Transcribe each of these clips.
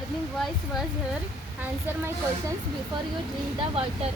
warning voice was heard. Answer my questions before you drink the water.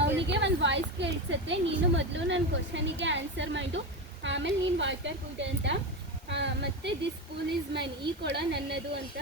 ಅವನಿಗೆ ಒಂದು voice ಕೇಳಿಸುತ್ತೆ, ನೀನು ಮೊದಲು ನನ್ನ ಕ್ವಶನಿಗೆ ಆನ್ಸರ್ ಮಾಡು, ಆಮೇಲೆ ನೀನು ವಾಟರ್ ಕುಡಿ ಅಂತ. ಮತ್ತು ದಿಸ್ ಪೂಲ್ ಈಸ್ ಮೈನ್, ಈ ಕೊಡ ನನ್ನದು ಅಂತ.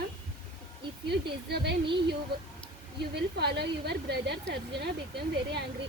If you disobey me you will follow your brothers. Arjuna become very angry.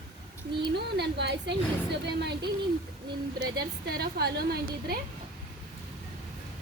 ನೀನು ನನ್ನ ವಾಯ್ಸನ್ನು ಡಿಸಬೇ ಮಾಡಿ ನಿನ್ನ ಬ್ರದರ್ಸ್ ಥರ ಫಾಲೋ ಮಾಡಿದರೆ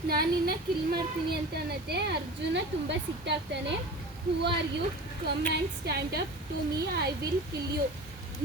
ನಾನು ನಿನ್ನ ಕಿಲ್ ಮಾಡ್ತೀನಿ ಅಂತ ಅನ್ನತ್ತೆ. ಅರ್ಜುನ ತುಂಬ ಸಿಟ್ಟಾಗ್ತಾನೆ. Who are you, come and stand up to me, I will kill you.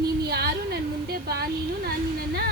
ನೀನು ಯಾರು, ನನ್ನ ಮುಂದೆ ಬಾ, ನಾನು ನಿನ್ನನ್ನು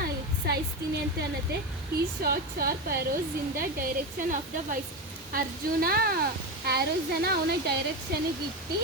ಸಾಯಿಸ್ತೀನಿ ಅಂತ ಅನ್ನತ್ತೆ. ಈ short sharp arrows in the direction of the voice. Arjuna ಆ್ಯರೋಸನ್ನು ಅವನ ಡೈರೆಕ್ಷನಿಗೆ ಇಟ್ಟು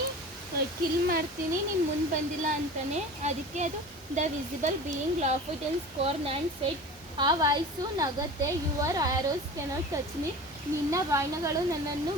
ಕಿಲ್ ಮಾಡ್ತೀನಿ, ನೀನು ಮುಂದೆ ಬಂದಿಲ್ಲ ಅಂತಾನೆ. ಅದಕ್ಕೆ ಅದು the visible being laughed in scorn and said, ಆ ವಾಯ್ಸು ನಗತ್ತೆ. Your arrows cannot touch me, ನಿನ್ನ ಬಾಣಗಳು ನನ್ನನ್ನು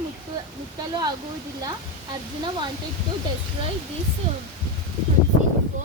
ಮುಟ್ಟಲು ಆಗುವುದಿಲ್ಲ. Arjuna wanted to destroy this foe,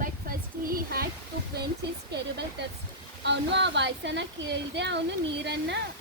but first he had to quench his terrible thirst. ಅವನು ಆ ವಾಯ್ಸನ್ನು ಕೇಳಿದೆ,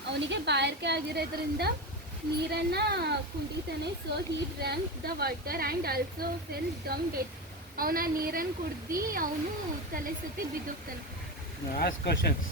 ಅವನಿಗೆ ಬಾಯಾರಿಕೆ ಆಗಿರೋದ್ರಿಂದ ನೀರನ್ನು ಕುಡಿತಾನೆ. So he drank the water and also fell down dead. ಅವನ ನೀರನ್ನು ಕುಡ್ದು ಅವನು ತಲೆ ಸುತ್ತಿ ಬಿದ್ದೋಗ್ತಾನೆ. Ask questions.